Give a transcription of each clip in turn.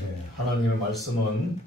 네, 하나님의 말씀은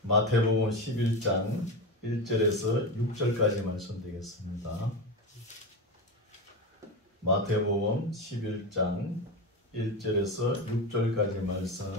마태복음 11장 1절에서 6절까지 말씀 되겠습니다. 마태복음 11장 1절에서 6절까지 말씀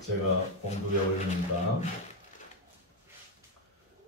제가 공독해 올립니다.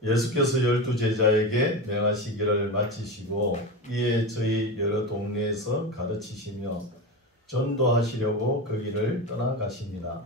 예수께서 12제자에게 명하시기를 마치시고 이에 저희 여러 동네에서 가르치시며 전도하시려고 거기를 떠나가십니다.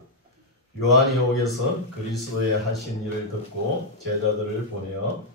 요한이 옥에서 그리스도의 하신 일을 듣고 제자들을 보내어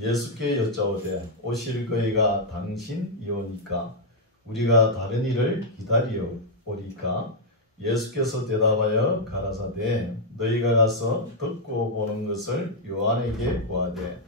예수께 여짜오되 오실 그이가 당신이오니까 우리가 다른 일을 기다리오리까? 예수께서 대답하여 가라사대 너희가 가서 듣고 보는 것을 요한에게 보아되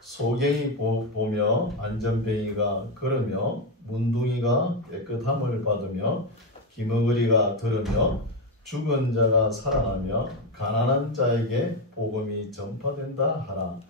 소경이 보며 안전뱅이가 걸으며 문둥이가 깨끗함을 받으며 기머거리가 들으며 죽은 자가 살아나며 가난한 자에게 복음이 전파된다 하라.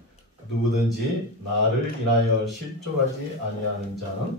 누구든지 나를 인하여 실족하지 아니하는 자는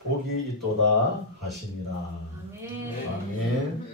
복이 있도다 하시니라. 아멘. 아멘.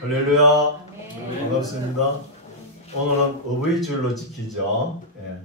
할렐루야. 아멘. 반갑습니다. 오늘은 어버이주일로 지키죠. 예.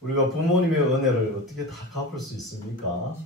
우리가 부모님의 은혜를 어떻게 다 갚을 수 있습니까?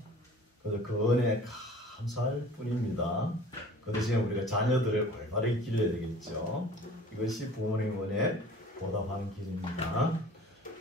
그래서 그 은혜에 감사할 뿐입니다. 그 대신에 우리가 자녀들을 올바르게 길러야 되겠죠. 이것이 부모님의 은혜에 보답하는 길입니다.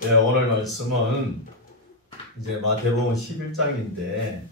네, 오늘 말씀은 이제 마태복음 11장인데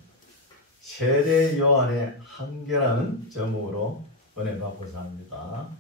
세례 요한의 한계라는 제목으로 은혜 받고자 합니다.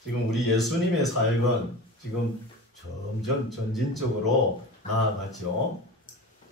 지금 우리 예수님의 사역은 지금 점점 전진적으로 나아가죠.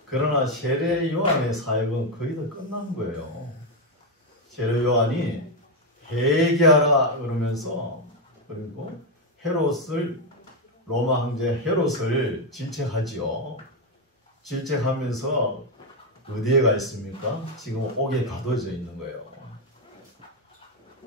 그러나 세례 요한의 사역은 거의 다 끝난 거예요. 세례 요한이 회개하라 그러면서 그리고 헤롯을 로마 황제 헤롯을 질책하지요. 질책하면서 어디에 가 있습니까? 지금 옥에 가둬져 있는 거예요.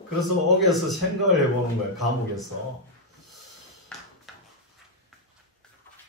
그래서 옥에서 생각을 해보는 거예요. 감옥에서.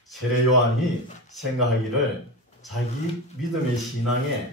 세례 요한이 생각하기를 자기 믿음의 신앙에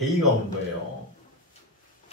해이가 온 거예요.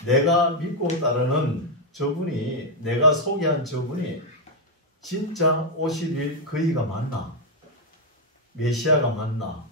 내가 믿고 따르는 저분이, 내가 소개한 저분이 진짜 오실 그이가 맞나? 메시아가 맞나?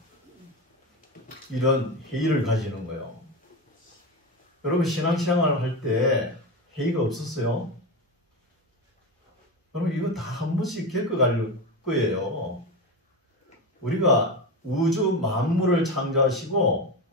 이런 회의를 가지는 거예요. 여러분 신앙생활을 할 때 회의가 없었어요? 여러분 이거 다 한 번씩 겪어갈 거예요. 우리가 우주 만물을 창조하시고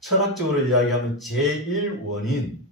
철학적으로 이야기하면 제1원인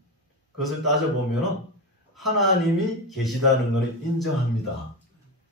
그것을 따져보면 하나님이 계시다는 것을 인정합니다.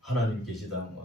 하나님이 계시다는 것.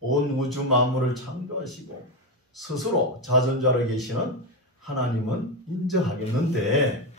온 우주 만물을 창조하시고 스스로 자존자로 계시는 하나님은 인정하겠는데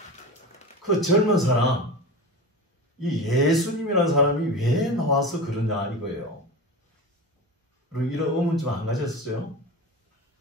그 젊은 사람, 이 예수님이라는 사람이 왜 나와서 그러냐 이거예요. 그리고 이런 의문점 안 가졌어요?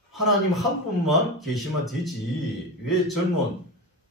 하나님 한 분만 계시면 되지 왜 젊은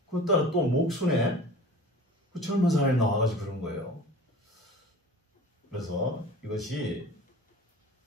그 따라 또 목순에 그 젊은 사람이 나와가지고 그런 거예요. 그래서 이것이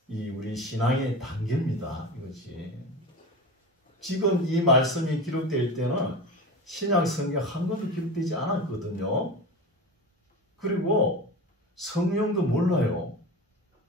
이 우리 신앙의 단계입니다. 이것이 지금 이 말씀이 기록될 때는 신약 성경 한 권도 기록되지 않았거든요. 그리고 성령도 몰라요.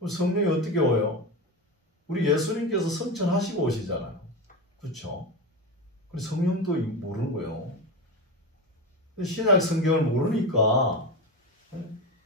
성령이 어떻게 와요? 우리 예수님께서 성천하시고 오시잖아요. 그렇죠? 그래서 성령도 모르는 거예요. 신약 성경을 모르니까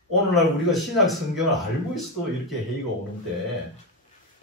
오늘날 우리가 신약 성경을 알고 있어도 이렇게 회의가 오는데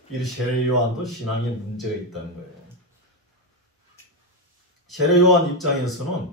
이 세례 요한도 신앙에 문제가 있다는 거예요. 세례 요한 입장에서는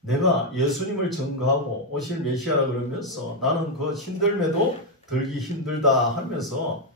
내가 예수님을 증거하고 오실 메시아라 그러면서 나는 그 힘들매도 들기 힘들다 하면서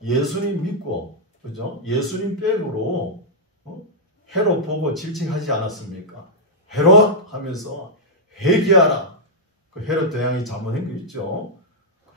예수님 믿고 그죠? 예수님 백으로 헤롯 보고 질책하지 않았습니까? 헤롯 하면서 회개하라. 그 헤롯 대왕이 잘못한 거 있죠.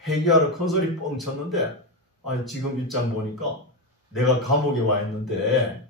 회개하라 큰 소리 뻥 쳤는데 아니 지금 입장 보니까 내가 감옥에 와 있는데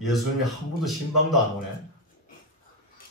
예수님이 한 번도 신방도 안 오네.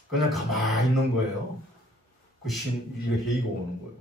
그냥 가만히 있는 거예요. 그 회의가 오는 거예요.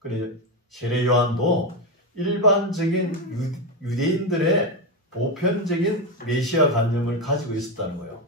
그래 세례 요한도 일반적인 유대인들의 보편적인 메시아 관념을 가지고 있었다는 거예요.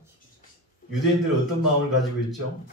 유대인들이 어떤 마음을 가지고 있죠?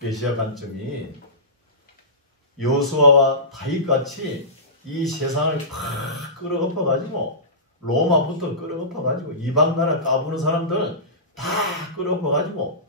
메시아 관점이 여호수아와 다윗같이 이 세상을 다 끌어엎어가지고 로마부터 끌어엎어가지고 이방 나라 까부는 사람들 다 끌어엎어가지고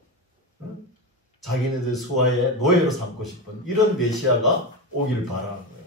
자기네들 수하의 노예로 삼고 싶은 이런 메시아가 오기를 바라는 거예요.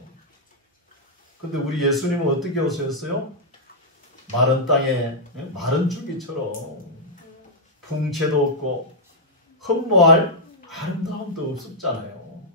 근데 우리 예수님은 어떻게 오셨어요? 마른 땅에 마른 줄기처럼 풍채도 없고 흠모할 아름다움도 없었잖아요.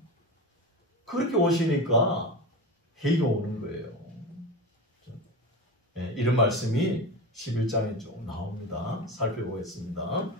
그렇게 오시니까 해가 오는 거예요. 네, 이런 말씀이 11장에 쭉 나옵니다. 살펴보겠습니다.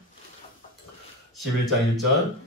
11장 1절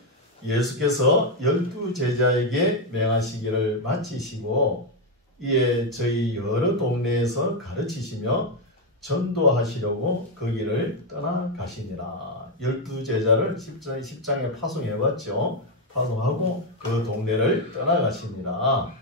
예수께서 12제자에게 맹하시기를 마치시고 이에 저희 여러 동네에서 가르치시며 전도하시려고 거기를 떠나가시니라. 12제자를 10장에 파송해봤죠. 파송하고 그 동네를 떠나가시니라.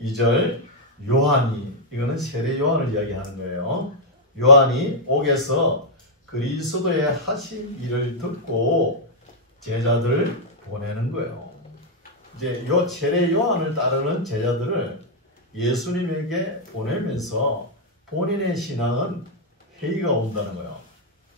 2절 요한이, 이거는 세례 요한을 이야기하는 거예요. 요한이 옥에서 그리스도의 하신 일을 듣고 제자들을 보내는 거예요. 이제 요 세례 요한을 따르는 제자들을 예수님에게 보내면서 본인의 신앙은 회의가 온다는 거예요.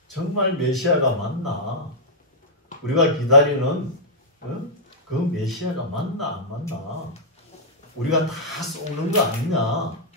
정말 메시아가 맞나? 우리가 기다리는 그 메시아가 맞나 안 맞나? 우리가 다 쏘는 거 아니냐?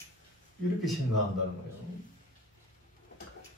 이렇게 생각한다는 거예요.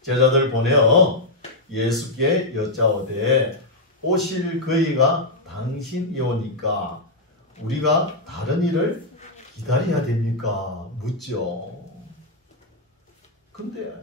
제자들 보내어 예수께 여짜오되 오실 그이가 당신이오니까 우리가 다른 일을 기다려야 됩니까? 묻죠. 근데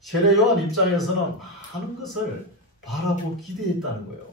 세례 요한 입장에서는 많은 것을 바라고 기대했다는 거예요.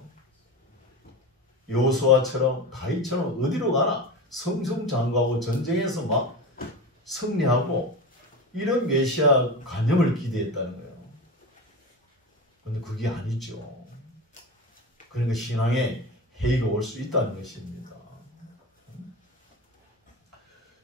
여호수아처럼 다윗처럼 어디로 가나 승승장구하고 전쟁에서 막 승리하고 이런 메시아 관념을 기대했다는 거예요. 그런데 그게 아니죠. 그러니까 신앙에 해이가 올 수 있다는 것입니다.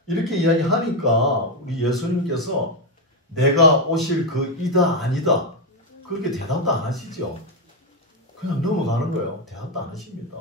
이렇게 이야기하니까 우리 예수님께서 내가 오실 그 이다 아니다 그렇게 대답도 안 하시죠. 그냥 넘어가는 거예요. 대답도 안 하십니다.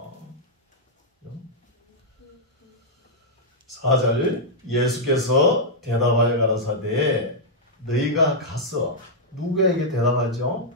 4절 예수께서 대답하여 가라사대 너희가 가서 누구에게 대답하죠?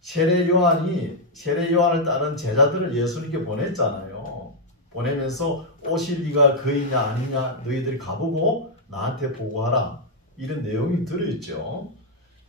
세례 요한을 따른 제자들을 예수님께 보냈잖아요. 보내면서 오실 이가 그이냐 아니냐 너희들이 가보고 나한테 보고하라. 이런 내용이 들어있죠.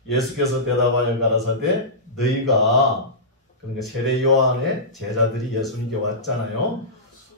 예수께서 대답하여 가라사대 너희가, 그러니까 세례 요한의 제자들이 예수님께 왔잖아요.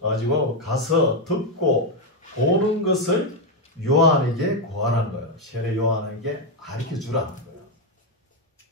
가지고 가서 듣고 보는 것을 요한에게 고하라는 거예요. 세례 요한에게 가르쳐 주라는 거예요.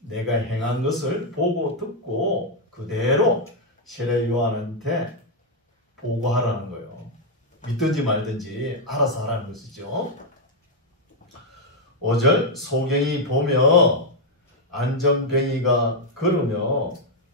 내가 행한 것을 보고 듣고 그대로 세례 요한한테 보고하라는 거예요. 믿든지 말든지 알아서 하라는 것이죠. 5절 소경이 보며 안전뱅이가 걸으며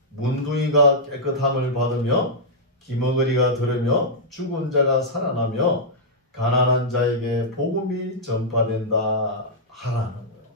문둥이가 깨끗함을 받으며 기머거리가 들으며 죽은 자가 살아나며 가난한 자에게 복음이 전파된다 하라는 거예요.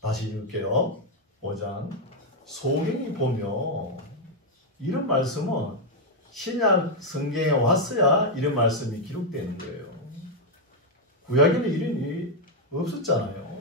다시 읽을게요. 5장 소경이 보며, 이런 말씀은 신약 성경에 왔어야 이런 말씀이 기록되는 거예요. 구약에는 이런 일이 없었잖아요.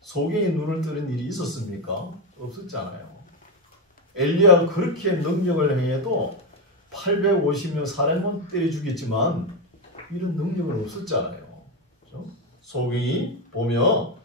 소경이 눈을 뜨는 일이 있었습니까? 없었잖아요. 엘리야가 그렇게 능력을 행해도 850명 사람은 때려 죽였지만 이런 능력은 없었잖아요. 그렇죠? 소경이 보며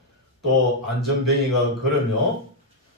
또 안전뱅이가 걸으며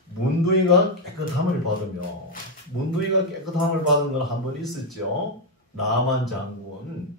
문둥이가 깨끗함을 받으며, 문둥이가 깨끗함을 받은 건 한 번 있었죠. 나아만 장군.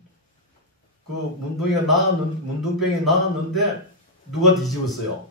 그 문둥병이 나았는데 누가 뒤집었어요?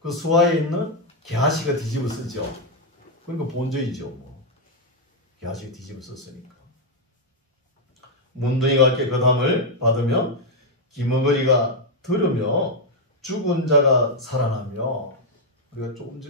그 수하에 있는 게하시가 뒤집었었죠. 그러니까 본전이죠. 뭐. 게하시가 뒤집었었으니까. 문둥이가 깨끗함을 받으며 기머거리가 들으며 죽은 자가 살아나며, 우리가 조금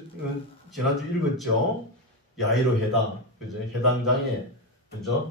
지난주 읽었죠. 야이로 해당, 그죠? 해당장에, 그죠?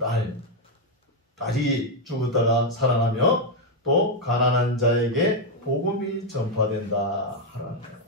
딸이 죽었다가 살아나며 또 가난한 자에게 복음이 전파된다 하라는 거예요.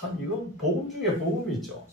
참 이건 복음 중에 복음이죠.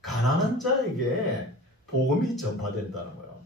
가난한 자에게 복음이 전파된다는 거예요.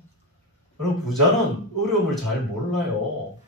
그럼 부자는 어려움을 잘 몰라요.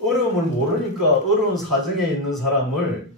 어려움을 모르니까 어려운 사정에 있는 사람을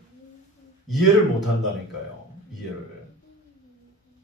이해를 못한다니까요. 이해를.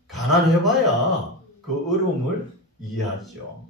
가난해봐야 그 어려움을 이해하죠.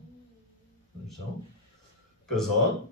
그렇죠? 그래서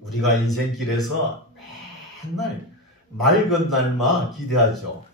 우리가 인생길에서 맨날 맑은 날만 기대하죠.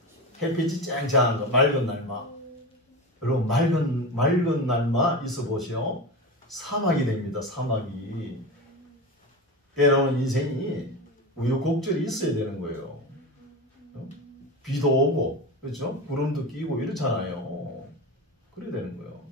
햇빛이 쨍쨍한 거, 맑은 날만. 여러분, 맑은 날만 있어 보시오. 사막이 됩니다. 사막이. 때로는 인생이 우여곡절이 있어야 되는 거예요. 비도 오고, 그렇죠? 구름도 끼고 이렇잖아요. 그래야 되는 거예요.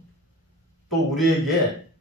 또 우리에게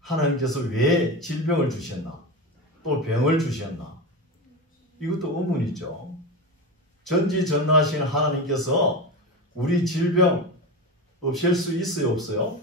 하나님께서 왜 질병을 주셨나? 또 병을 주셨나? 이것도 의문이죠. 전지전능하신 하나님께서 우리 질병 없앨 수 있어요, 없어요?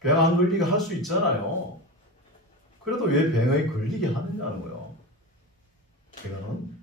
병 안 걸리게 할 수 있잖아요. 그래도 왜 병에 걸리게 하느냐는 거예요. 이거는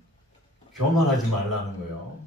교만하지 말라는 거예요.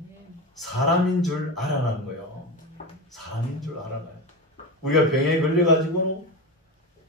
사람인 줄 알아라는 거예요. 사람인 줄 알아라. 우리가 병에 걸려가지고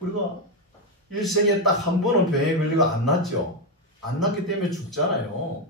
우리가 일생에 딱 한 번은 병에 걸리고 안 낫죠. 안 낫기 때문에 죽잖아요.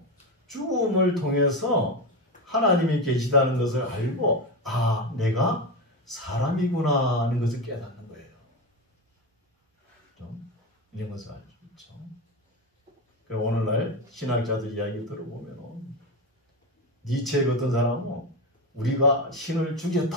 죽음을 통해서 하나님이 계시다는 것을 알고 아, 내가 사람이구나 하는 것을 깨닫는 거예요. 이런 것을 알 수 있죠. 그리고 오늘날 신학자들 이야기 들어보면 니체 같은 사람은 우리가 신을 죽였다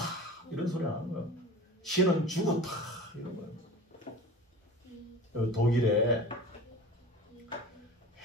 이런 소리 하는 거예요. 신은 죽었다 이런 거예요. 독일의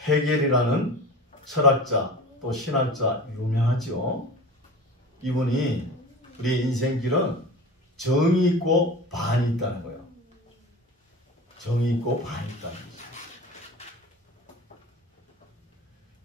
헤겔이라는 철학자 또 신학자 유명하죠. 이분이 우리 인생길은 정이 있고 반이 있다는 거예요. 정이 있고 반이 있다는 거죠.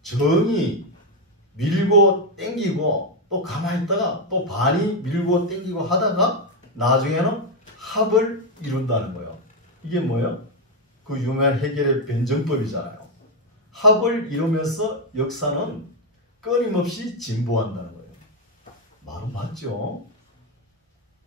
정이 밀고 땡기고 또 가만히 있다가 또 반이 밀고 땡기고 하다가 나중에는 합을 이룬다는 거예요. 이게 뭐예요? 그 유명한 해결의 변정법이잖아요. 합을 이루면서 역사는 끊임없이 진보한다는 거예요. 말은 맞죠?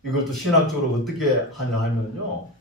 이걸 또 신학적으로 어떻게 하냐 하면요.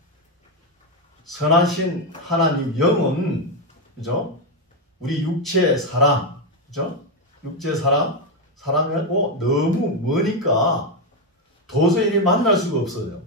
선하신 하나님 영은 그죠? 우리 육체 사람 그죠? 육체 사람하고 너무 머니까 도저히 만날 수가 없어요.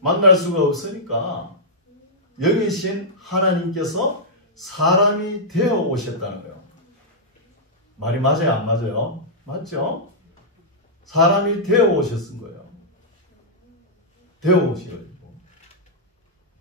만날 수가 없으니까 영이신 하나님께서 사람이 되어 오셨다는 거예요. 말이 맞아요? 안 맞아요? 맞죠? 사람이 되어 오셨은 거예요.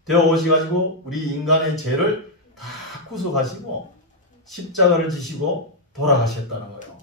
되어 오셔가지고 우리 인간의 죄를 다 구속하시고 십자가를 지시고 돌아가셨다는 거예요.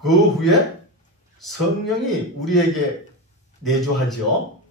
그 후에 성령이 우리에게 내주하죠.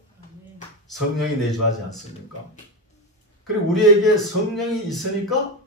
성령이 내주하지 않습니까? 그리고 우리에게 성령이 있으니까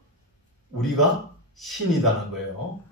우리가 신이다는 거예요.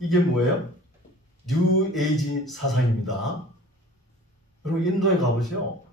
이게 뭐예요? 뉴 에이지 사상입니다. 여러분 인도에 가보세요.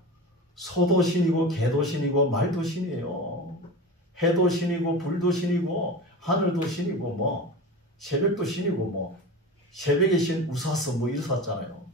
소도 신이고 개도 신이고 말도 신이에요. 해도 신이고 불도 신이고 하늘도 신이고 뭐 새벽도 신이고 뭐 새벽의 신 우사서 뭐 이랬었잖아요.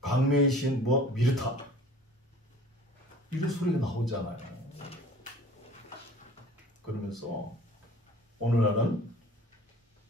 광명의 신 뭐 미르타 이런 소리가 나오잖아요. 그러면서 오늘날은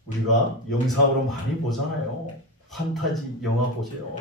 우리가 영상으로 많이 보잖아요. 판타지 영화 보세요.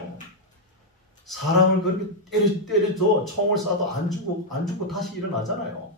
사람을 그렇게 때려도 총을 쏴도 안 죽고 다시 일어나잖아요.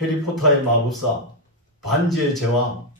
해리포터의 마법사, 반지의 제왕,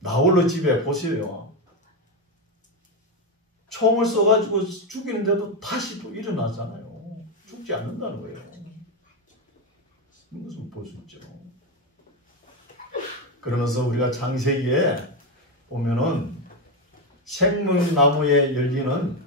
나홀로 집에 보세요. 총을 쏘가지고 죽이는데도 다시 또 일어나잖아요. 죽지 않는다는 거예요. 이것을 볼 수 있죠. 그러면서 우리가 창세기에 보면은 생명나무에 열리는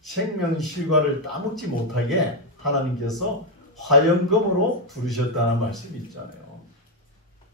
생명실과를 따먹지 못하게 하나님께서 화영금으로 부르셨다는 말씀이 있잖아요.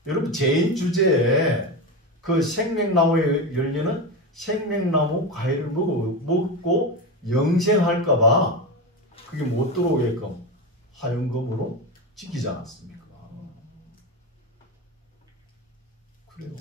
여러분 죄인 주제에 그 생명나무에 열리는 생명나무 과일을 먹고 영생할까봐 그게 못 들어오게끔 화영금으로 지키지 않았습니까? 그래요.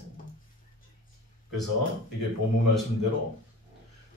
그래서 이게 본문 말씀대로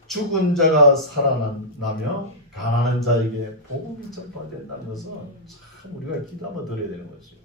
죽은 자가 살아나며 가난한 자에게 복음이 전파된다는 것은 참 우리가 귀 담아 들어야 되는 거죠.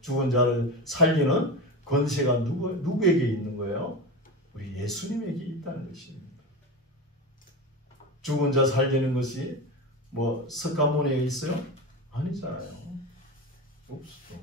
죽은 자를 살리는 권세가 누구에게 있는 거예요? 우리 예수님에게 있다는 것입니다. 죽은 자 살리는 것이 뭐 석가모니에 있어요? 아니잖아요. 없어.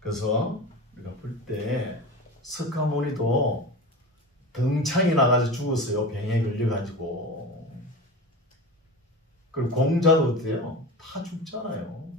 그래서 우리가 볼 때 석가모니도 등창이 나가서 죽었어요. 병에 걸려가지고. 그리고 공자도 어때요? 다 죽잖아요.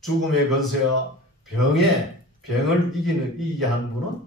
죽음의 권세와 병을 이기게 하는 분은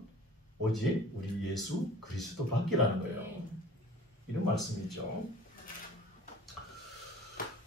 오직 우리 예수 그리스도 밖이라는 거예요. 이런 말씀이죠.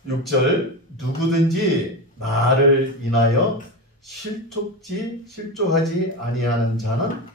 6절 누구든지 나를 인하여 실족하지 아니하는 자는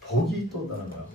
복이 있도다는 거예요.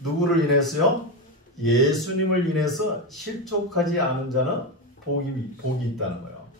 누구를 인해서요? 예수님을 인해서 실족하지 않은 자는 복이 있다는 거예요.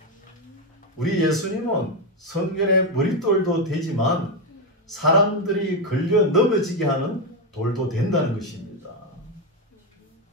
우리 예수님은 성전의 머릿돌도 되지만 사람들이 걸려 넘어지게 하는 돌도 된다는 것입니다.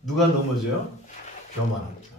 누가 넘어져요? 교만한 자.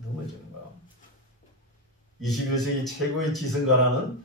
넘어지는 거예요. 21세기 최고의 지성가라는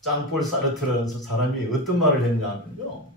짱볼 사르트르라는 사람이 어떤 말을 했냐면요.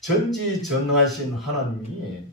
전지전능하신 하나님이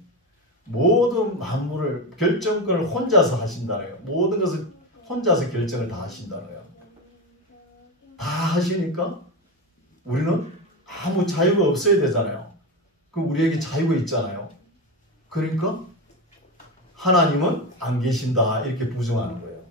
모든 만물을 결정권을 혼자서 하신다는 거예요. 모든 것을 혼자서 결정을 다 하신다는 거예요. 다 하시니까 우리는 아무 자유가 없어야 되잖아요. 그럼 우리에게 자유가 있잖아요. 그러니까 하나님은 안 계신다 이렇게 부정하는 거예요.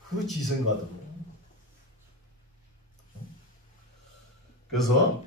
그 지성가도. 그래서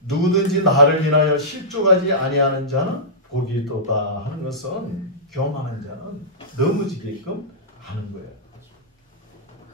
누구든지 나를 인하여 실족하지 아니하는 자는 복이 있도다 하는 것은 교만한 자는 넘어지게끔 하는 거예요.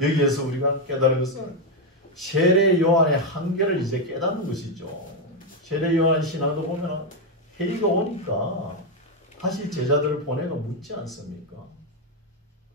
여기에서 우리가 깨달은 것은 세례 요한의 한계를 이제 깨닫는 것이죠. 세례 요한 신앙도 보면 해이가 오니까 다시 제자들을 보내가 묻지 않습니까?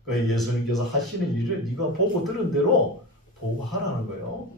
그러니까 예수님께서 하시는 일을 네가 보고 들은 대로 보고 하라는 거예요.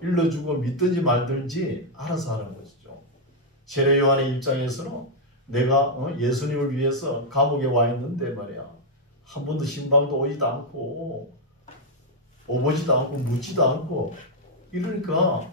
일러주고 믿든지 말든지 알아서 하라는 것이죠. 세례 요한의 입장에서는 내가 예수님을 위해서 감옥에 와 있는데 말이야. 한 번도 신방도 오지도 않고 오보지도 않고 묻지도 않고 이러니까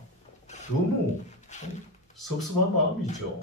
너무 섭섭한 마음이죠.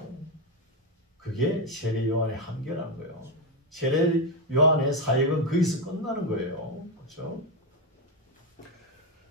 그게 세례 요한의 한계라는 거예요. 세례 요한의 사역은 거기서 끝나는 거예요. 그렇죠?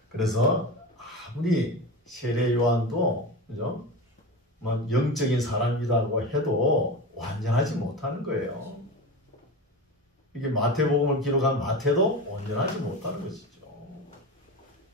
그래서 아무리 세례 요한도 그죠? 영적인 사람이라고 해도 완전하지 못하는 거예요. 이게 마태복음을 기록한 마태도 완전하지 못하는 것이죠.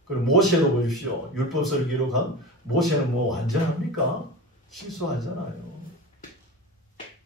그리고 모세도 보십시오. 율법서를 기록한 모세는 뭐 완전합니까? 실수하잖아요.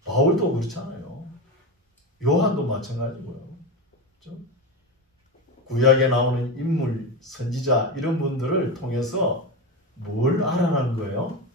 바울도 그렇잖아요. 요한도 마찬가지고요. 그렇죠? 구약에 나오는 인물, 선지자 이런 분들을 통해서 뭘 알아내는 거예요?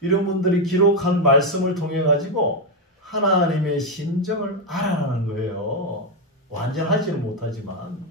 이런 분들이 기록한 말씀을 통해 가지고 하나님의 심정을 알아내는 거예요. 완전하지는 못하지만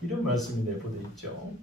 이런 말씀이 내포되어 있죠.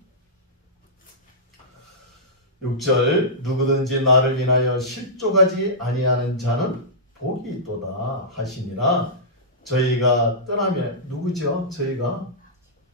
6절 누구든지 나를 인하여 실족하지 아니하는 자는 복이 있도다 하시니라. 저희가 떠나면 누구죠? 저희가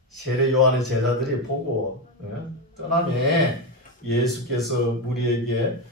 세례 요한의 제자들이 보고 떠나면 예수께서 우리에게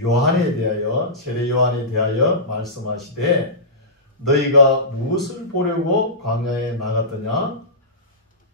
요한에 대하여 세례 요한에 대하여 말씀하시되 너희가 무엇을 보려고 광야에 나갔더냐?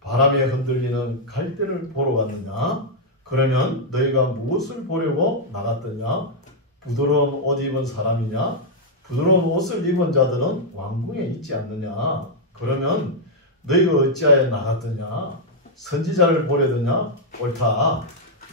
바람에 흔들리는 갈대를 보러 갔느냐? 그러면 너희가 무엇을 보려고 나갔더냐? 부드러운 옷 입은 사람이냐? 부드러운 옷을 입은 자들은 왕궁에 있지 않느냐? 그러면 너희가 어찌하여 나갔더냐? 선지자를 보려더냐? 옳다.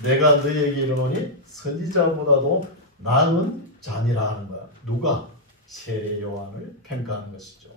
내가 너희에게 이르노니 선지자보다도 나은 자니라 하는 거야. 누가? 세례 요한을 평가하는 것이죠.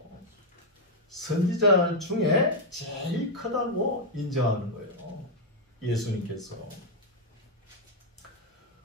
선지자 중에 제일 크다고 인정하는 거예요. 예수님께서.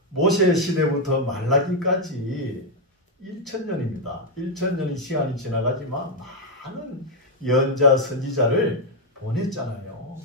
모세 시대부터 말라기까지 1000년입니다. 1000년의 시간이 지나가지만 많은 연자 선지자를 보냈잖아요.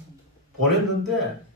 보냈는데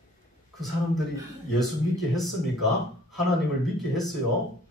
그 사람들이 예수 믿게 했습니까? 하나님을 믿게 했어요?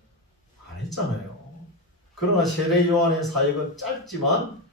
안 했잖아요. 그러나 세례 요한의 사역은 짧지만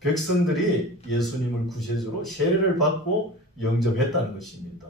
백성들이 예수님을 구세주로 세례를 받고 영접했다는 것입니다.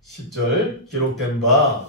10절 기록된 바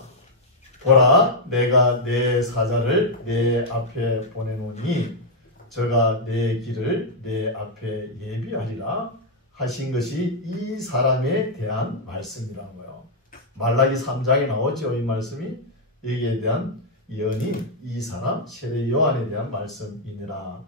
보라 내가 내 사자를 내 앞에 보내노니 저가 내 길을 내 앞에 예비하리라 하신 것이 이 사람에 대한 말씀이라고요. 말라기 3장에 나오죠. 이 말씀이 여기에 대한 예언이 이 사람 세례 요한에 대한 말씀이니라.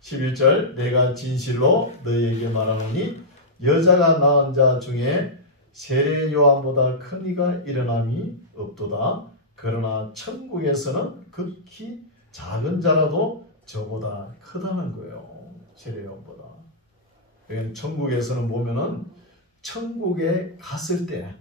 11절 내가 진실로 너희에게 말하노니 여자가 낳은 자 중에 세례 요한보다 큰 이가 일어남이 없도다. 그러나 천국에서는 극히 작은 자라도 저보다 크다는 거예요. 세례 요한보다. 천국에서는 보면은 천국에 갔을 때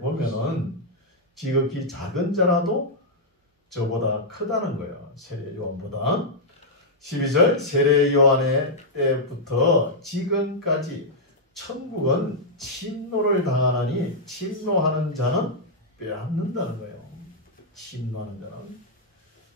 보면은 지극히 작은 자라도 저보다 크다는 거예요. 세례 요한보다. 12절 세례 요한의 때부터 지금까지 천국은 침노를 당하나니 침노하는 자는 빼앗는다는 거예요. 침노하는 자는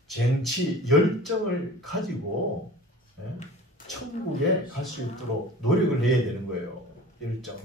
쟁취 열정을 가지고 천국에 갈 수 있도록 노력을 해야 되는 거예요. 열정.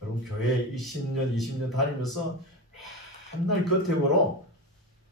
여러분 교회 10년 20년 다니면서 맨날 겉으로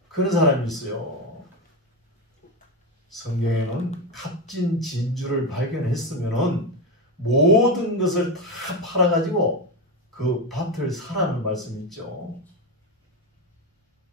그런 사람이 있어요. 성경에는 값진 진주를 발견했으면은 모든 것을 다 팔아가지고 그 밭을 사라는 말씀이 있죠.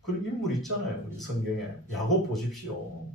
그런 인물이 있잖아요. 우리 성경에. 야곱 보십시오.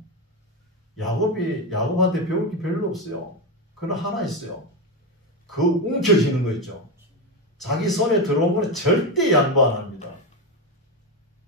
야곱한테 배울 게 별로 없어요. 그러나 하나 있어요. 그 움켜쥐는 거 있죠. 자기 손에 들어온 거는 절대 양보 안 합니다.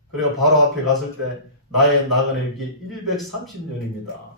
그리고 바로 앞에 갔을 때 나의 나그네기 130년입니다.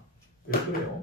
왜 그래요?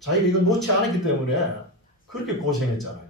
자기가 이거 놓지 않았기 때문에 그렇게 고생했잖아요.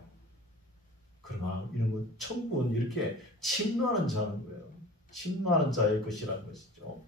그러나 이런 거 천국은 이렇게 침노하는 자는 거예요. 침노하는 자의 것이라는 것이죠.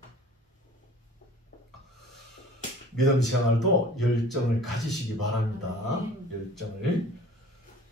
믿음 생활도 열정을 가지시기 바랍니다. 열정을.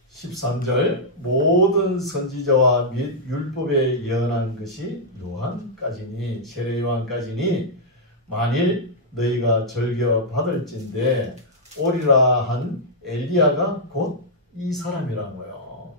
13절 모든 선지자와 및 율법에 예언한 것이 요한까지니 세례 요한까지니 만일 너희가 절겨 받을진대 오리라 한 엘리야가 곧 이 사람이라고요.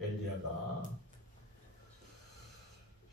엘리야가.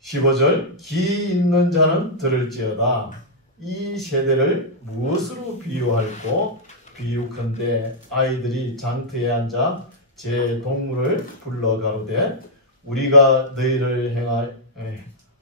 15절 귀 있는 자는 들을지어다. 이 세대를 무엇으로 비유할꼬? 비유컨대 아이들이 장터에 앉아 제 동물을 불러 가로되 우리가 너희를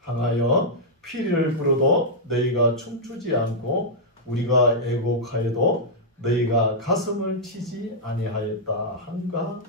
향하여 피리를 불어도 너희가 춤추지 않고 우리가 애곡하여도 너희가 가슴을 치지 아니하였다 한가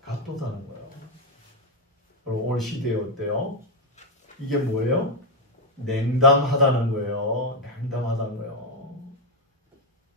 같도다는 거예요. 그럼 올 시대에 어때요? 이게 뭐예요? 냉담하다는 거예요. 냉담하다는 거예요.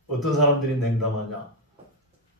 어떤 사람들이 냉담하냐?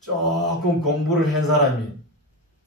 조금 공부를 한 사람이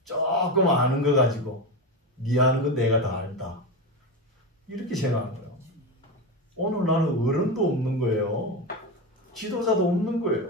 조금 아는 거 가지고 네 아는 거 내가 다 안다. 이렇게 생각하는 거예요. 오늘 나는 어른도 없는 거예요. 지도자도 없는 거예요.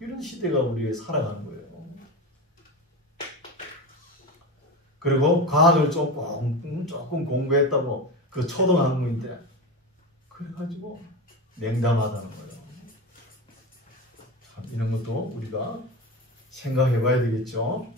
이런 시대가 우리가 살아가는 거예요. 그리고 과학을 조금 공부했다고 그 초등학생인데 그래가지고 냉담하다는 거예요. 참 이런 것도 우리가 생각해 봐야 되겠죠.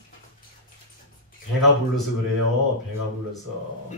배가 불러서 그래요. 배가 불러서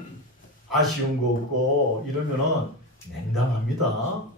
아쉬운 거 없고 이러면은 냉담합니다.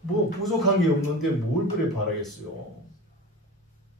뭐 부족한 게 없는데 뭘 그래 바라겠어요.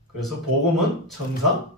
그래서 복음은 청상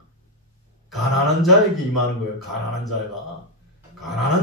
가난한 자에게 임하는 거예요. 가난한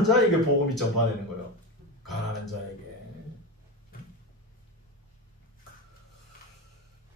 자에게 복음이 전파되는 거예요. 가난한 자에게.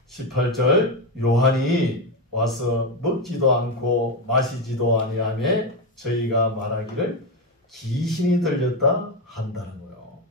18절 요한이 와서 먹지도 않고 마시지도 아니하며 저희가 말하기를 귀신이 들렸다 한다는 거예요.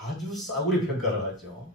아주 싸구려 평가를 하죠.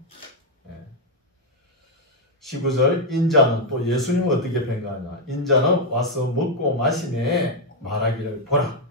19절 인자는 또 예수님은 어떻게 평가하냐. 인자는 와서 먹고 마시네 말하기를 보라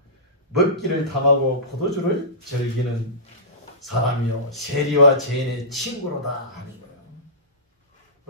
먹기를 탐하고 포도주를 즐기는 사람이요 세리와 죄인의 친구로다 하는 거예요.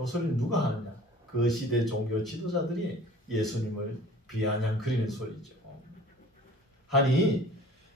이 소리는 누가 하느냐? 그 시대 종교 지도자들이 예수님을 비아냥거리는 소리죠. 하니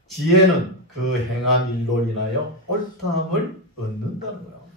지혜는 그 행한 일로 인하여 옳다함을 얻는다는 거예요.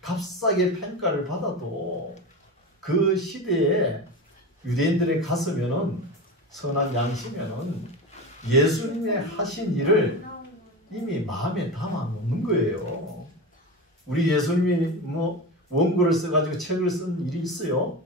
값싸게 평가를 받아도 그 시대에 유대인들의 갔으면은 선한 양심에는 예수님의 하신 일을 이미 마음에 담아 놓는 거예요. 우리 예수님이 뭐 원고를 써가지고 책을 쓴 일이 있어요?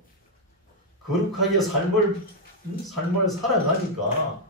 거룩하게 삶을 살아가니까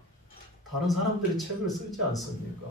다른 사람들이 책을 쓰지 않습니까?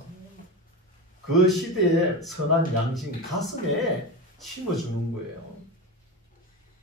그 시대의 선한 양심 가슴에 심어주는 거예요.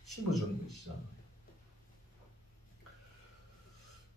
심어주는 것이잖아요.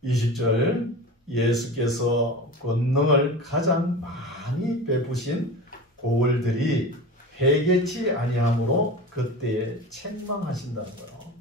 20절 예수께서 권능을 가장 많이 베푸신 고을들이 회개치 아니하므로 그때에 책망하신다는 거예요.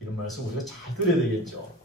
이런 말씀 우리가 잘 들어야 되겠죠.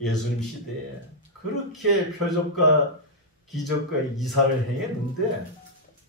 예수님 시대에 그렇게 표적과 기적과 이사를 행했는데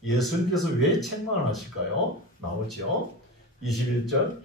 예수님께서 왜 책망을 하실까요? 나오죠. 21절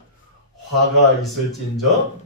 화가 있을진저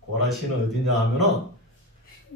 고라시는 어디냐 하면은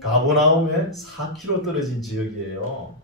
가버나움에 4km 떨어진 지역이에요.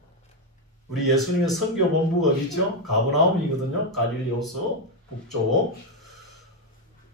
우리 예수님의 선교 본부가 어디 있죠? 가버나움이거든요. 갈릴리 호수 북쪽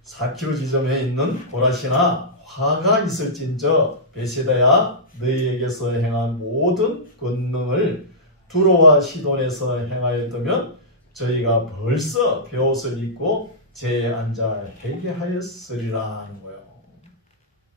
4km 지점에 있는 고라시나 화가 있을진저 베세다야 너희에게서 행한 모든 권능을 두로와 시돈에서 행하였다면 저희가 벌써 베옷을 입고 제에 앉아 회개하였으리라 하는 거예요.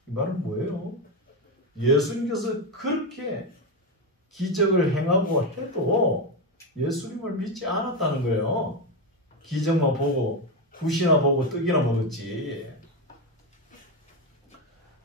이 말은 뭐예요? 예수님께서 그렇게 기적을 행하고 해도 예수님을 믿지 않았다는 거예요. 기적만 보고 굿이나 보고 떡이나 먹었지.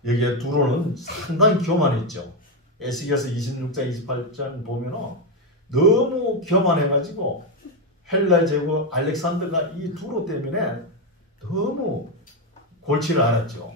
여기에 두로는 상당히 교만했죠. 에스겔서 26장 28장 보면 너무 교만해가지고 헬라 제국 알렉산더가 이 두로 때문에 너무 골치를 앓았죠.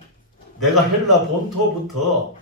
내가 헬라 본토부터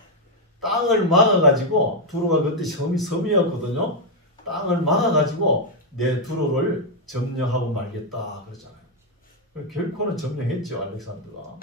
땅을 막아가지고 두로가 그때 섬이었거든요. 땅을 막아가지고 내 두로를 점령하고 말겠다 그러잖아요. 결코는 점령했죠. 알렉산더가.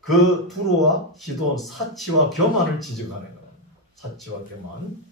그 두로와 시돈 사치와 교만을 지적하는 거예요. 사치와 교만.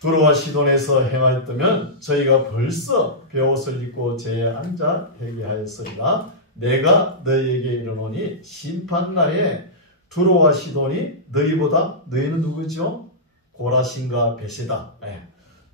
두로와 시돈에서 행하였다면 저희가 벌써 베옷을 입고 제에 앉아 회개하였으리라. 내가 너희에게 이르노니 심판날에 두로와 시돈이 너희는 누구죠? 고라신과 베세다.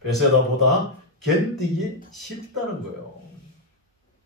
베세다보다 견디기 쉽다는 거예요.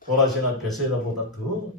고라신과 베세다보다 더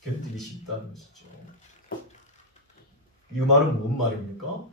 견디기 쉽다는 것이죠. 이 말은 무슨 말입니까?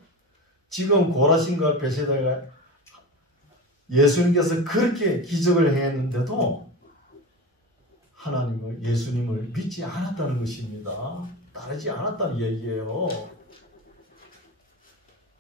지금 고라신과 베세다가 예수님께서 그렇게 기적을 행했는데도 하나님을 예수님을 믿지 않았다는 것입니다. 따르지 않았다는 얘기예요.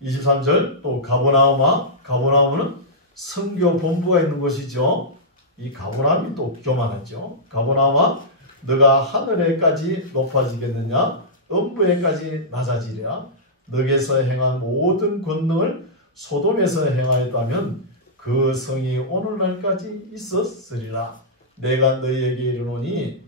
23절 또 가버나움은 선교 본부가 있는 곳이죠. 이 가버나움이 또 교만하죠. 가버나움아 너가 하늘에까지 높아지겠느냐 음부에까지 낮아지랴. 너에게서 행한 모든 권능을 소돔에서 행하였다면 그 성이 오늘날까지 있었으리라. 내가 너희에게 이르노니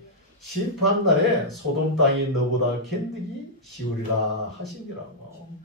심판날에 소돔 땅이 너보다 견디기 쉬우리라 하시니라고.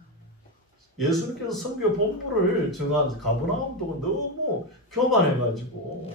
예수님께서 선교 본부를 정한 가버나움도 너무 교만해가지고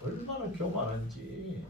얼마나 교만한지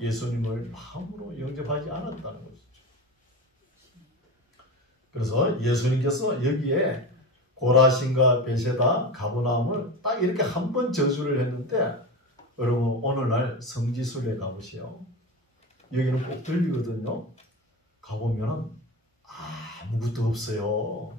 예수님을 마음으로 영접하지 않았다는 것이죠. 그래서 예수님께서 여기에 고라신과 베세다, 가버나움을 딱 이렇게 한 번 저주를 했는데 여러분 오늘날 성지순례 가보세요. 여기는 꼭 들리거든요. 가보면 아무것도 없어요.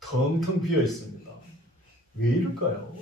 텅텅 비어 있습니다. 왜 이럴까요?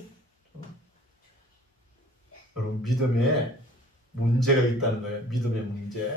여러분 믿음에 문제가 있다는 거예요. 믿음의 문제.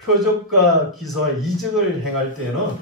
표적과 기사와 이적을 행할 때는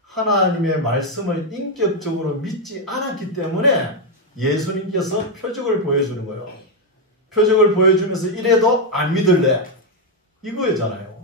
하나님의 말씀을 인격적으로 믿지 않았기 때문에 예수님께서 표적을 보여주는 거예요. 표적을 보여주면서 이래도 안 믿을래. 이거잖아요.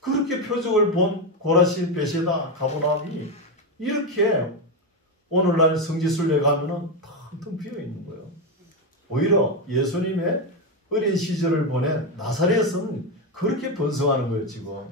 그렇게 표적을 본 고라신, 베세다, 가버나움이 이렇게 오늘날 성지순례 가면은 텅텅 비어 있는 거예요. 오히려 예수님의 어린 시절을 보낸 나사렛은 그렇게 번성하는 거예요. 지금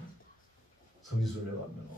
성지순례 가면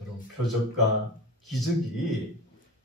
여러분, 표적과 기적이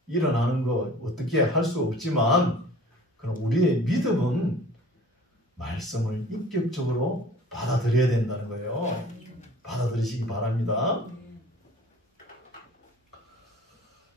일어나는 거 어떻게 할 수 없지만, 그럼 우리의 믿음은 말씀을 인격적으로 받아들여야 된다는 거예요. 받아들이시기 바랍니다.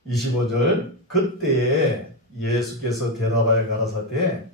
25절, 그때에 예수께서 대답하여 가라사대.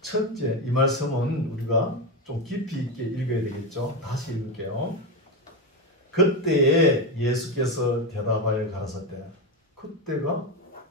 첫째, 이 말씀은 우리가 좀 깊이 있게 읽어야 되겠죠. 다시 읽을게요. 그때에 예수께서 대답하여 가라사대. 그때가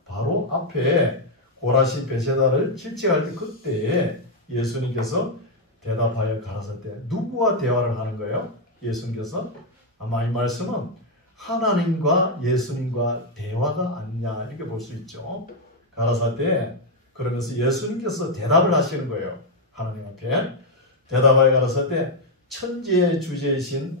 바로 앞에 고라시 베세다를 질책할 때, 그때에 예수님께서 대답하여 가라사대. 누구와 대화를 하는 거예요? 예수님께서. 아마 이 말씀은 하나님과 예수님과 대화가 아니냐, 이렇게 볼 수 있죠. 가라사대. 그러면서 예수님께서 대답을 하시는 거예요. 하나님 앞에 대답하여 가라사대. 천지의 주제이신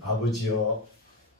아버지여,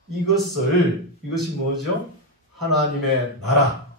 이것이 뭐죠? 하나님의 나라,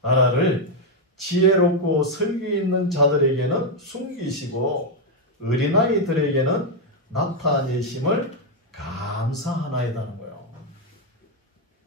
나라를 지혜롭고 설교 있는 자들에게는 숨기시고 어린아이들에게는 나타내심을 감사하나이다는 거예요.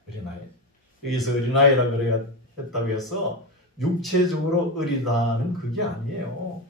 어린아이. 여기서 어린아이라 그래야 했다고 해서 육체적으로 어리다는 그게 아니에요.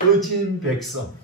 어진 백성,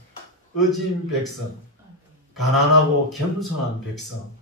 가난하고 겸손한 백성,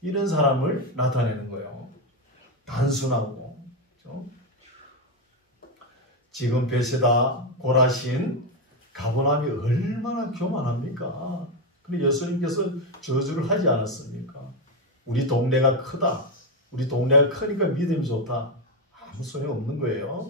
이런 사람을 나타내는 거예요. 단순하고. 그렇죠? 지금 베세다, 고라신, 가버나움이 얼마나 교만합니까? 근데 예수님께서 저주를 하지 않았습니까? 우리 동네가 크다. 우리 동네가 크니까 믿음이 좋다. 아무 소용없는 거예요.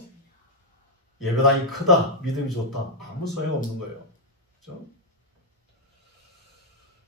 예배당이 크다. 믿음이 좋다. 아무 소용없는 거예요. 그렇죠?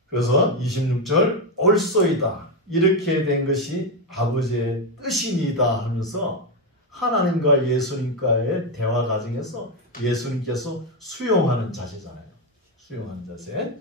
그래서 26절, 옳소이다. 이렇게 된 것이 아버지의 뜻이니다 하면서 하나님과 예수님과의 대화 과정에서 예수님께서 수용하는 자세잖아요. 수용하는 자세.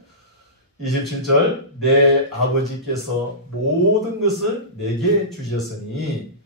27절, 내 아버지께서 모든 것을 내게 주셨으니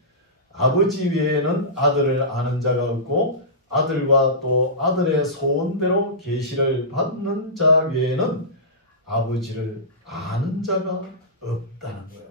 아버지 외에는 아들을 아는 자가 없고 아들과 또 아들의 소원대로 계시를 받는 자 외에는 아버지를 아는 자가 없다는 거예요.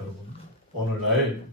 여러분, 오늘날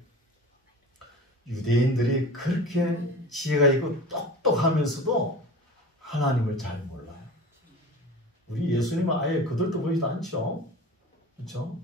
유대인들이 그렇게 지혜가 있고 똑똑하면서도 하나님을 잘 몰라요. 우리 예수님은 아예 그들도 보이지도 않죠. 그렇죠?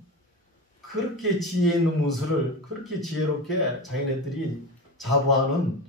그렇게 지혜 있는 문서를 그렇게 지혜롭게 자기네들이 자부하는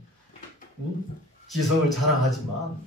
지성을 자랑하지만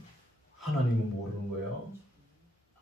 하나님은 모르는 거예요.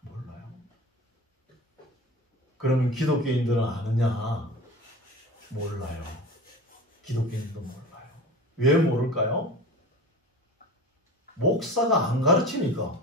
몰라요. 그러면 기독교인들은 아느냐? 몰라요. 기독교인들도 몰라요. 왜 모를까요? 목사가 안 가르치니까,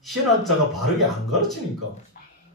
신학자가 바르게 안 가르치니까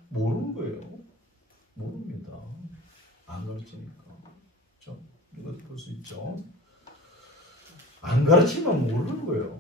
모르는 거예요. 모릅니다. 안 가르치니까. 그렇죠? 이것도 볼 수 있죠. 안 가르치면 모르는 거예요.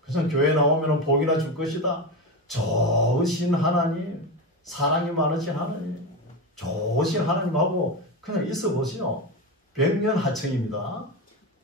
그래서 교회 나오면 복이나 줄 것이다. 좋으신 하나님, 사랑이 많으신 하나님, 좋으신 하나님하고 그냥 있어 보시오. 100년 하청입니다.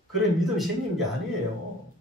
그래 믿음이 생기는 게 아니에요.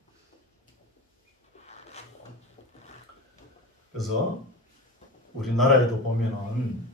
그래서 우리나라에도 보면은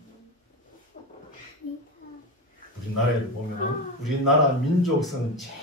우리나라 민족성 제일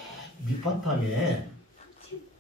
밑바탕에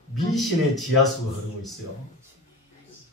미신의 지하수가 흐르고 있어요.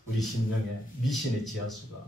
우리 심령에 미신의 지하수가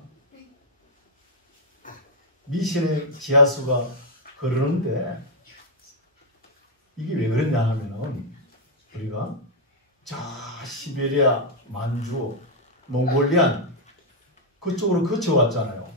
흐르는데 이게 왜 그러냐 하면은 우리가 저 시베리아, 만주, 몽골리안 그쪽으로 거쳐왔잖아요.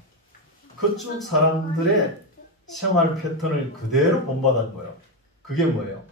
그쪽 사람들의 생활 패턴을 그대로 본받은 거예요. 그게 뭐예요?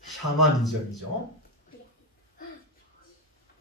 샤머니즘이죠.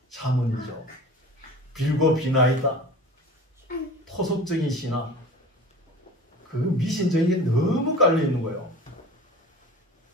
샤머니즘. 빌고 비나이다. 토속적인 신화. 그 미신적인 게 너무 깔려있는 거예요.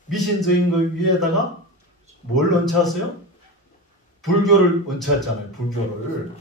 미신적인 거 위에다가 뭘 얹혀왔어요? 불교를 얹혀왔잖아요. 불교를.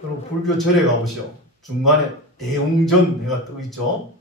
그럼 불교 절에 가보시오. 중간에 대웅전 해가 떠 있죠.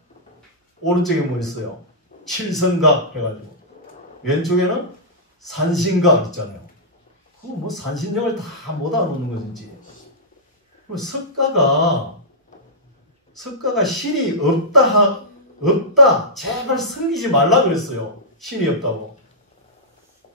오른쪽에 뭐 있어요? 칠성각 해가지고 왼쪽에는 산신각 있잖아요. 그거 뭐 산신령을 다 모아 놓는 거지. 석가가 신이 없다. 제발 섬기지 말라 그랬어요. 신이 없다고.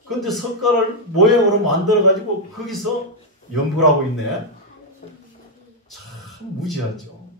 그런데 석가를 모형으로 만들어가지고 거기서 연구를 하고 있네. 참 무지하죠.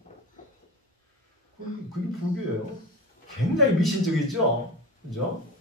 그게 불교예요. 굉장히 미신적이죠. 그죠?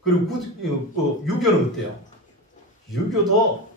그리고 유교는 어때요? 유교도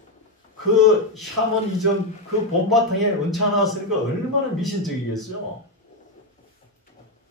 그 샤머니즘 그 본바탕에 얹혀놨으니까 얼마나 미신적이겠어요.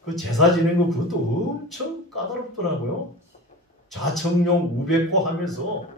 그 제사 지내는 거 그것도 엄청 까다롭더라고요. 좌청룡 우백호 하면서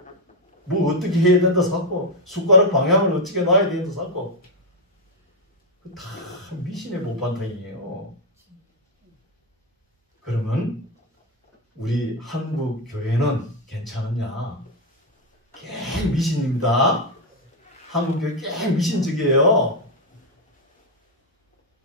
뭐 어떻게 해야 된다 샀고 숟가락 방향을 어떻게 놔야 된다 샀고 그 다 미신의 본바탕이에요. 그러면 우리 한국 교회는 괜찮으냐? 꽤 미신입니다. 한국 교회 꽤 미신적이에요.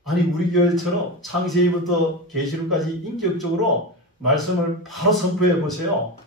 아니 우리 교회처럼 창세기부터 계시록까지 인격적으로 말씀을 바로 선포해 보세요.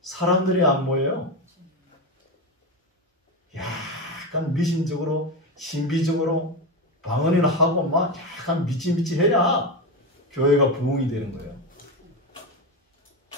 사람들이 안 모여요. 약간 미신적으로 신비적으로 방언이나 하고 막 약간 미치미치 해야 교회가 부흥이 되는 거예요.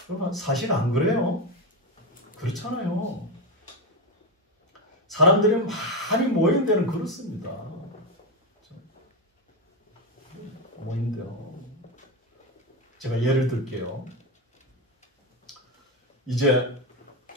그러면 사실 안 그래요. 그렇잖아요. 사람들이 많이 모인 데는 그렇습니다. 모인데요. 제가 예를 들게요. 이제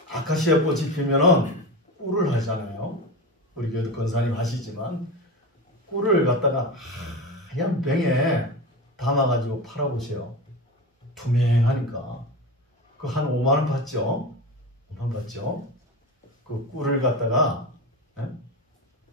아카시아 꽃이 피면은 꿀을 하잖아요. 우리 교회도 권사님 하시지만 꿀을 갖다가 하얀 병에 담아가지고 팔아보세요. 투명하니까. 그 한 5만 원 받죠? 5만 원 받죠? 그 꿀을 갖다가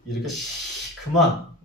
이렇게 시큼한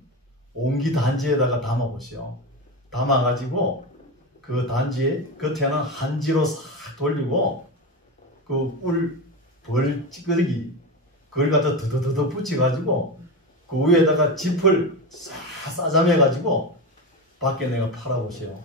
옹기 단지에다가 담아보세요. 담아가지고 그 단지 겉에는 한지로 싹 돌리고 그 꿀 벌찌꺼기 그걸 갖다 드드드드 붙여가지고 그 위에다가 짚을 싹 싸잠해가지고 밖에 내가 팔아보세요.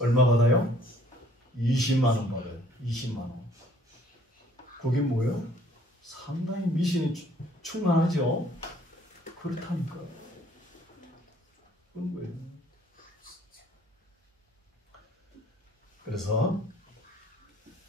얼마 받아요? 20만 원 받아요. 20만 원. 그게 뭐예요? 상당히 미신이 충만하죠. 그렇다니까. 그런 거예요. 그래서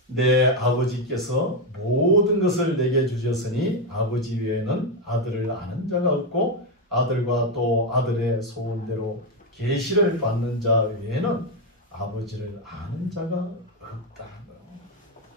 내 아버지께서 모든 것을 내게 주셨으니 아버지 외에는 아들을 아는 자가 없고 아들과 또 아들의 소원대로 계시를 받는 자 외에는 아버지를 아는 자가 없다는 거예요.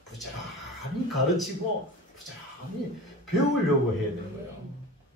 부지런히 가르치고 부지런히 배우려고 해야 되는 거예요.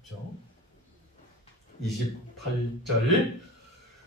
그렇죠? 28절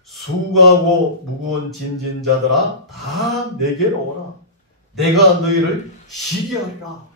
수고하고 무거운 짐진 자들아 다 내게로 오라. 내가 너희를 쉬게 하리라.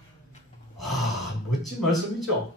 와, 멋진 말씀이죠.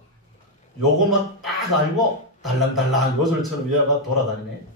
요것만 딱 알고 달랑달랑 요술처럼 얘가 돌아다니네.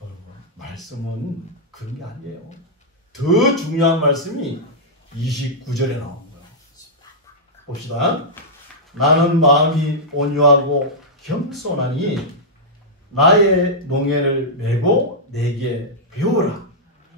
여러분, 말씀은 그런 게 아니에요. 더 중요한 말씀이 29절에 나온 거예요. 봅시다. 나는 마음이 온유하고 겸손하니 나의 멍에를 메고 내게 배우라.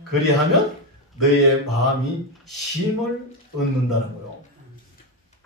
그리하면 너의 마음이 쉼을 얻는다는 거예요.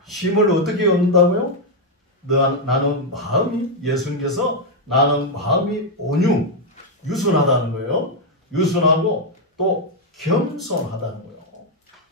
쉼을 어떻게 얻는다고요? 나는 마음이, 예수님께서 나는 마음이 유순하다는 거예요. 유순하고 또 겸손하다는 거예요.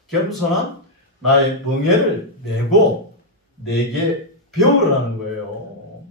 겸손한 나의 멍에를 메고 내게 배우라는 거예요.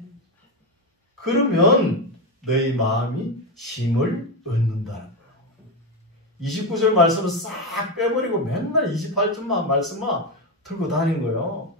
그러면 너희 마음이 쉼을 얻는다는 거예요. 29절 말씀을 싹 빼버리고 맨날 28절만 말씀만 들고 다니는 거예요.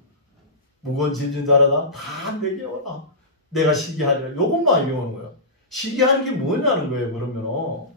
무거운 짐진 자라다 다 내게 오라. 내가 쉬게 하리라. 요것만 외우는 거예요. 쉬게 하는 게 뭐냐는 거예요. 그러면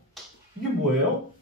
이게 뭐예요?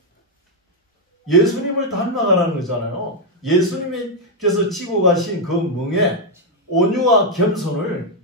예수님을 닮아가라는 거잖아요. 예수님께서 지고 가신 그 멍에 온유와 겸손을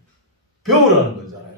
배우라는 거잖아요.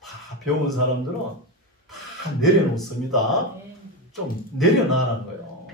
다 배운 사람들은 다 내려놓습니다. 좀 내려놔라는 거예요.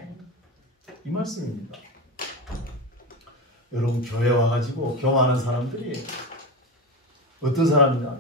이 말씀입니다. 여러분 교회 와가지고 교화하는 사람들이 어떤 사람이냐?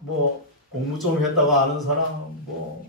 뭐 공부 좀 했다고 아는 사람, 뭐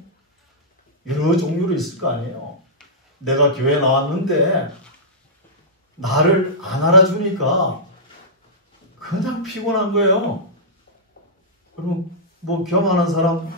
여러 종류로 있을 거 아니에요. 내가 교회 나왔는데 나를 안 알아주니까 그냥 피곤한 거예요. 그럼 뭐 겸하는 사람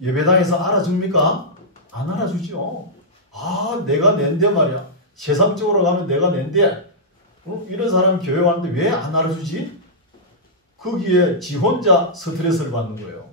예배당에서 알아줍니까? 안 알아주죠. 아, 내가 낸데 말이야. 세상적으로 가면 내가 낸데 이런 사람 교회 왔는데 왜 안 알아주지? 거기에 지 혼자 스트레스를 받는 거예요.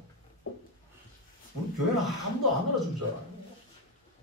우리 교회는 아무도 안 알아주잖아요.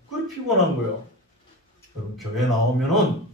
그래 피곤한 거예요. 여러분 교회 나오면은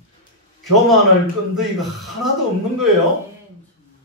교만할 끈더기가 하나도 없는 거예요.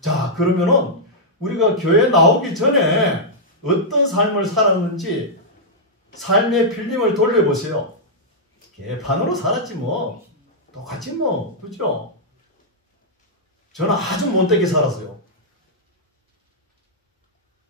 자, 그러면은 우리가 교회 나오기 전에 어떤 삶을 살았는지 삶의 필름을 돌려보세요. 개판으로 살았지 뭐. 똑같지 뭐. 그죠? 저는 아주 못되게 살았어요.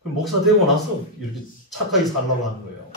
그럼 목사 되고 나서 이렇게 착하게 살라고 하는 거예요.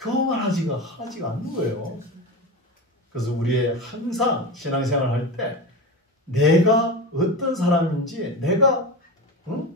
교만하지가 않는 거예요. 그래서 우리의 항상 신앙생활을 할 때 내가 어떤 사람인지, 내가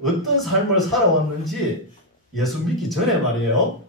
어떤 삶을 살아왔는지 예수 믿기 전에 말이에요.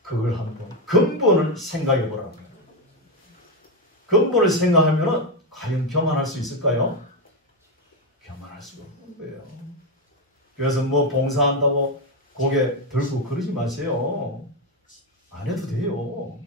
그걸 한번 근본을 생각해 보라는 거예요. 근본을 생각하면 과연 교만할 수 있을까요? 교만할 수가 없는 거예요. 그래서 뭐 봉사한다고 고개 들고 그러지 마세요. 안 해도 돼요.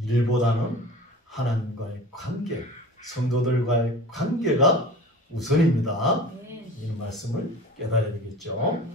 일보다는 하나님과의 관계, 성도들과의 관계가 우선입니다. 이 말씀을 깨달아야 되겠죠.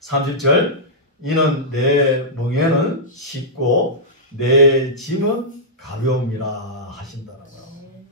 30절, 이는 내 멍에는 쉽고 내 짐은 가벼움이라 하신다라고요.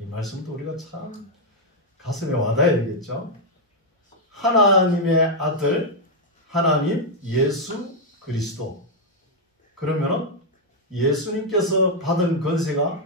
이 말씀도 우리가 참 가슴에 와닿아야 되겠죠. 하나님의 아들, 하나님 예수 그리스도. 그러면은 예수님께서 받은 권세가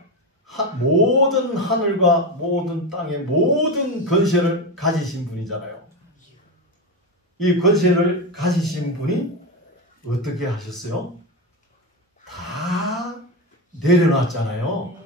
모든 하늘과 모든 땅의 모든 권세를 가지신 분이잖아요. 이 권세를 가지신 분이 어떻게 하셨어요? 다 내려놨잖아요.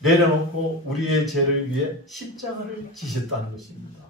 내려놓고 우리의 죄를 위해 십자가를 지셨다는 것입니다.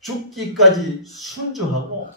죽기까지 순종하고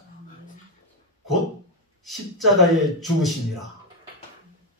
곧 십자가에 죽으시니라.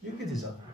이렇게 되잖아요.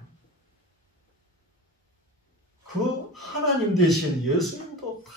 그 하나님 대신 예수님도 다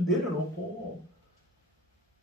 내려놓고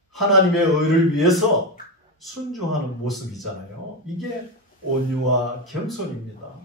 하나님의 의를 위해서 순종하는 모습이잖아요. 이게 온유와 겸손입니다.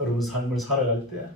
여러분 삶을 살아갈 때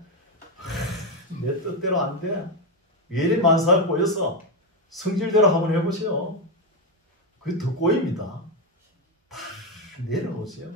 내 뜻대로 안 돼. 왜 이리 만사가 꼬여서 성질대로 한번 해보세요. 그게 더 꼬입니다. 다 내려놓으세요.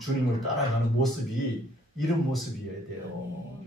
주님을 따라가는 모습이 이런 모습이어야 돼요.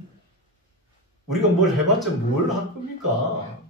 우리가 뭘 해봤자 뭘 할 겁니까?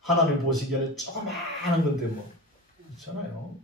하나님 보시기에는 조그마한 건데 뭐 그렇잖아요.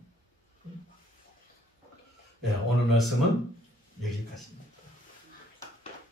네, 오늘 말씀은 여기까지입니다.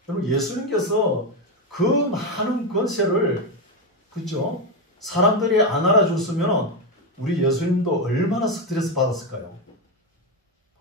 여러분 예수님께서 그 많은 권세를 그죠? 사람들이 안 알아줬으면 우리 예수님도 얼마나 스트레스 받았을까요?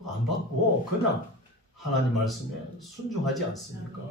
안 받고 그냥 하나님 말씀에 순종하지 않습니까?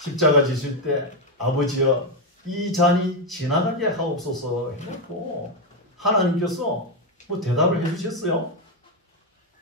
십자가 지실 때 아버지여 이 잔이 지나가게 하옵소서 해놓고 하나님께서 뭐 대답을 해주셨어요?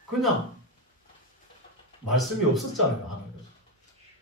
그냥 말씀이 없었잖아요. 하나님께서.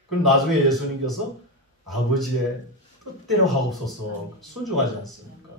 그럼 나중에 예수님께서 아버지의 뜻대로 하옵소서 순종하지 않습니까?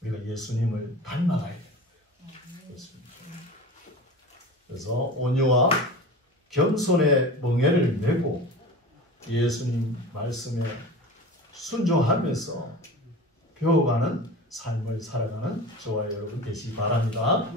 우리가 예수님을 닮아가야 돼요. 그래서 온유와 겸손의 멍에를 메고 예수님 말씀에 순종하면서 배워가는 삶을 살아가는 저와 여러분 되시기 바랍니다.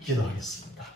기도하겠습니다.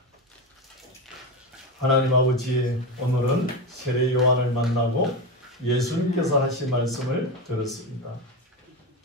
하나님 아버지, 오늘은 세례 요한을 만나고 예수님께서 하신 말씀을 들었습니다.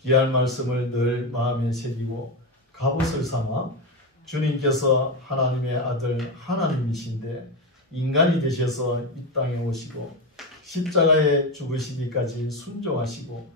귀한 말씀을 늘 마음에 새기고 갑옷을 삼아 주님께서 하나님의 아들 하나님이신데 인간이 되셔서 이 땅에 오시고 십자가에 죽으시기까지 순종하시고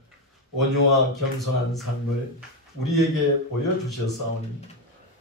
온유와 겸손한 삶을 우리에게 보여주셨사오니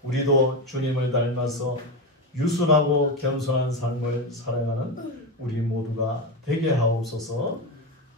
우리도 주님을 닮아서 유순하고 겸손한 삶을 살아가는 우리 모두가 되게 하옵소서.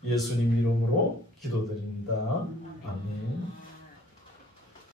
예수님 이름으로 기도드립니다. 아멘.